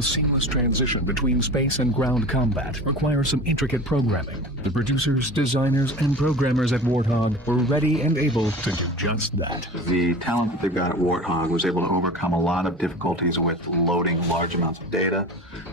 a seamless transition between space and ground combat requires some intricate programming. The producers, designers, and programmers at Warthog were ready and able to do just that. The talent that they've got at Warthog was able to overcome a lot of difficulties with loading large amounts of data,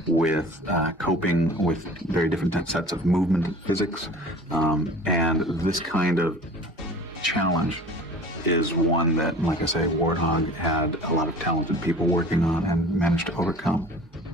with coping with very different sets of movement physics, and this kind of challenge is one that, like I say, Warthog had a lot of talented people working on and managed to overcome.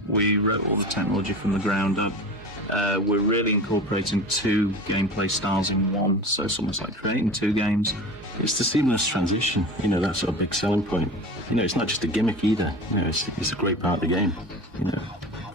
We wrote all the technology from the ground up. We're really incorporating two gameplay styles in one, so it's almost like creating two games. It's the seamless transition, you know, that's a big selling point. You know, it's not just a gimmick either, you know, it's a great part of the game. You know,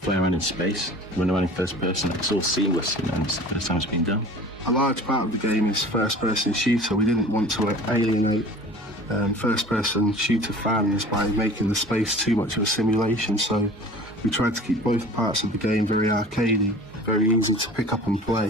fly around in space, run around in first person, it's all seamless, you know, and it's the first time it's been done. A large part of the game is first-person shooter. We didn't want to alienate first-person shooter fans by making the space too much of a simulation, so we tried to keep both parts of the game very arcadey, very easy to pick up and play.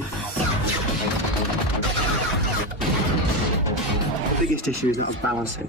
The biggest issue is that of balancing.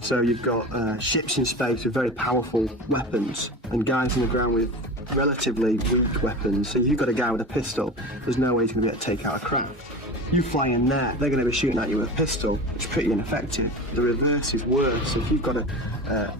So you've got ships in space with very powerful weapons and guys on the ground with relatively weak weapons. So if you've got a guy with a pistol, there's no way he's going to be able to take out a craft. You fly in there, they're going to be shooting at you with a pistol, which is pretty ineffective. The reverse is worse. If you've got a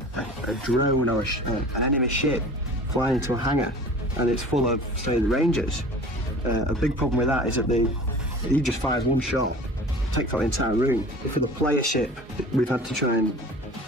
drone or an enemy ship flying into a hangar and it's full of, say, the Rangers, a big problem with that is that he just fires one shot, takes out the entire room. For the player ship, we've had to try and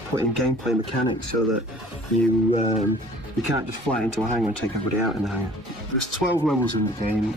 put in gameplay mechanics so that you can't just fly into a hangar and take everybody out in the hangar. There's 12 levels in the game,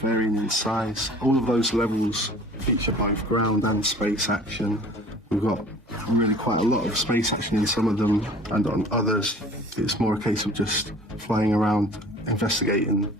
varying in size. All of those levels feature both ground and space action. We've got really quite a lot of space action in some of them, and on others it's more a case of just flying around, investigating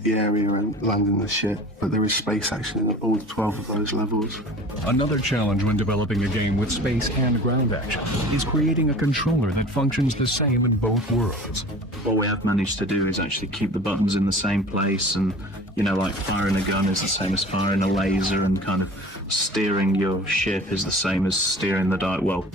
the area and landing the ship, but there is space action in all 12 of those levels. Another challenge when developing a game with space and ground action is creating a controller that functions the same in both worlds. What we have managed to do is actually keep the buttons in the same place, and, you know, like firing a gun is the same as firing a laser, and kind of steering your ship is the same as steering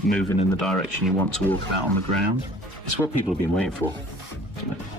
moving in the direction you want to walk about on the ground. It's what people have been waiting for.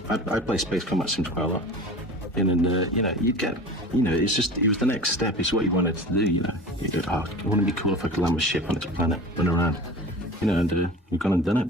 I play Space Combat Sims quite a lot. And you know, you'd get, you know, it was the next step. It's what you wanted to do, you know. You go, oh, wouldn't it be cool if I could land my ship on its planet, run around, you know, and you've gone and done it.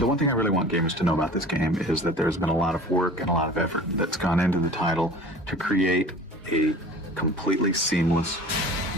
The one thing I really want gamers to know about this game is that there's been a lot of work and a lot of effort that's gone into the title to create a completely seamless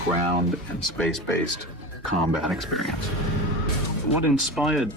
ground and space-based combat experience. What inspired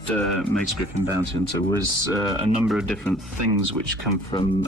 Mace, Griffin, Bounty Hunter was a number of different things which come from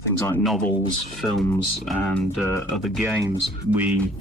things like novels, films, and other games. We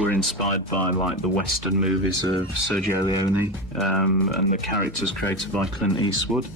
were inspired by like the Western movies of Sergio Leone and the characters created by Clint Eastwood.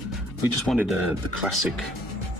We just wanted the classic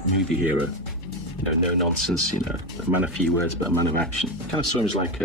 movie hero, you know, no nonsense, you know, a man of few words but a man of action. Kind of saw him as like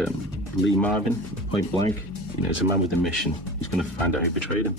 Lee Marvin, Point Blank. You know, it's a man with a mission. He's going to find out who betrayed him.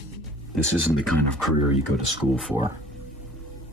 This isn't the kind of career you go to school for.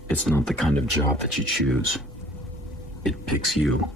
It's not the kind of job that you choose. It picks you.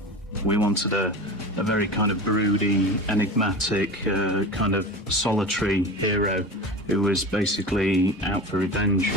We wanted a very kind of broody, enigmatic, kind of solitary hero who was basically out for revenge.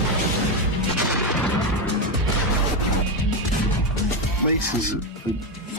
Mace is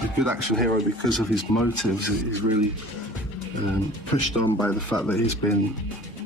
a good action hero because of his motives. He's really pushed on by the fact that he's been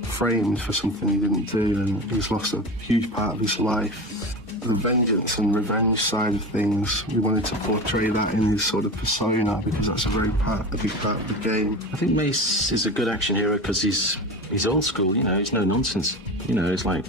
framed for something he didn't do, and he's lost a huge part of his life. The vengeance and revenge side of things, we wanted to portray that in his sort of persona because that's a big part of the game. I think Mace is a good action hero because he's old school, you know, he's no nonsense. You know, it's like,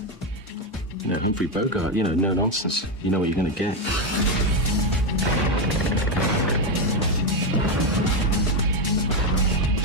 you know, Humphrey Bogart, you know, no nonsense. You know what you're going to get.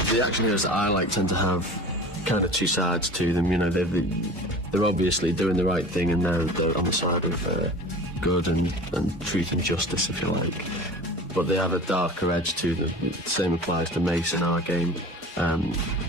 The action heroes that I like tend to have kind of two sides to them. You know, they're obviously doing the right thing, and they're on the side of good and truth and justice, if you like. But they have a darker edge to them. The same applies to Mace in our game.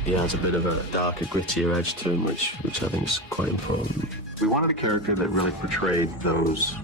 He has a bit of a darker, grittier edge to him, which I think is quite important. We wanted a character that really portrayed those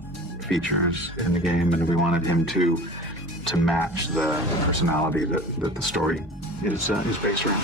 features in the game, and we wanted him to match the personality that the story is based around.